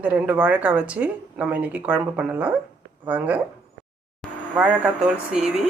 இந்த 2 வாழைக்காய் வச்சு நம்ம இன்றைக்கி குழம்பு பண்ணலாம் வாங்க. வாழைக்காய் தோல் சீவி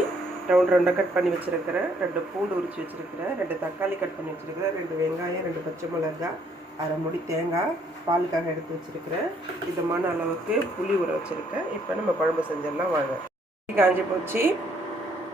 ரவுண்ட் ரவுண்டாக கட் பண்ணி வச்சுருக்கிறேன். 2 பூண்டு உரித்து வச்சுருக்கிறேன். 2 தக்காளி கட் பண்ணி வச்சுருக்கிறேன். 2 வெங்காயம், 2 பச்சை மிளகாய், அரை முடி தேங்காய் பாலுக்காக எடுத்து வச்சுருக்கிறேன். இதமான அளவுக்கு புளி ஊற வச்சுருக்கேன். இப்போ நம்ம குழம்பு செஞ்சிடலாம் வாங்க. காஞ்சி போச்சு,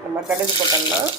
நம்ம கடுகு போட்டுடலாம்.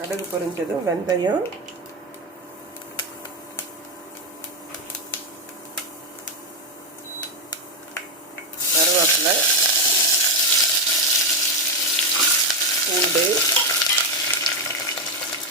கடுகு பொரிஞ்சதும் வெந்தயம், கருவேப்பிலை,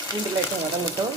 பூண்டு லைட்டாக வதங்கட்டும்.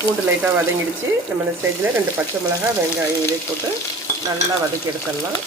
பூண்டு லைட்டாக வதங்கிடுச்சு. நம்ம இந்த ஸ்டேஜில் 2 பச்சை மிளகாய், வெங்காயம் இதை போட்டு நல்லா வதக்கி எடுத்துடலாம்.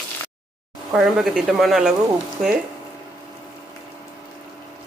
குழம்புக்கு திட்டமான அளவு உப்பு,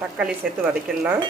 தக்காளி சேர்த்து வதக்கிடலாம்.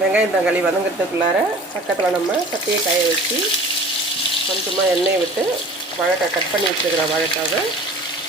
வெங்காயம் தக்காளி வதங்கிறதுக்குள்ளார பக்கத்தில் நம்ம சட்டியை காய வச்சு கொஞ்சமாக எண்ணெயை விட்டு வாழைக்காய் கட் பண்ணி வச்சுருக்கிற வாழைக்காவை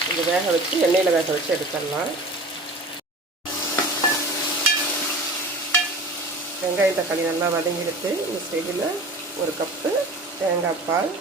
கொஞ்சம் வேக வச்சு எண்ணெயில் வேக வச்சு எடுத்துடலாம். வெங்காயம் தக்காளி நல்லா வதங்கிடுச்சு. இந்த ஸ்டேஜில் 1 கப்பு தேங்காய் பால்,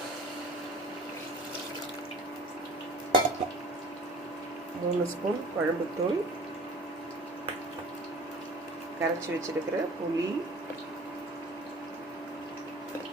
3 ஸ்பூன் குழம்புத்தூள், கரைச்சி வச்சுருக்கிற புளி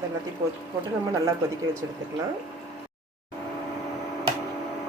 எல்லாத்தையும் போட்டு நம்ம நல்லா கொதிக்க வச்சு எடுத்துக்கலாம்.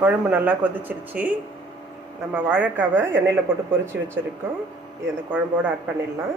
குழம்பு நல்லா கொதிச்சிருச்சு. நம்ம வாழைக்காவை எண்ணெயில் போட்டு பொரித்து வச்சுருக்கோம். இது அந்த குழம்போடு ஆட் பண்ணிடலாம்.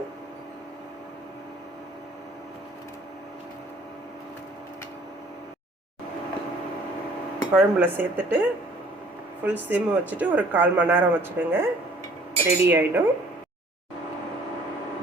குழம்புல சேர்த்துட்டு ஃபுல் சிம் வச்சுட்டு ஒரு 1/4 மணி நேரம் வச்சுடுங்க. ரெடி ஆகிடும்.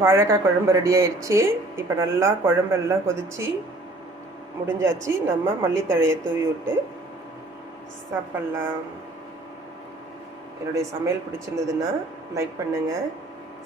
வாழைக்காய் குழம்பு ரெடி ஆயிடுச்சு. இப்போ நல்லா குழம்பெல்லாம் கொதிச்சு முடிஞ்சாச்சு. நம்ம மல்லித்தழையை தூவி விட்டு சாப்பிட்லாம். என்னுடைய சமையல் பிடிச்சிருந்ததுன்னா லைக் பண்ணுங்கள்,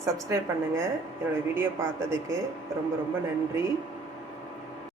சப்ஸ்கிரைப் பண்ணுங்கள். என்னோடய வீடியோ பார்த்ததுக்கு ரொம்ப ரொம்ப நன்றி.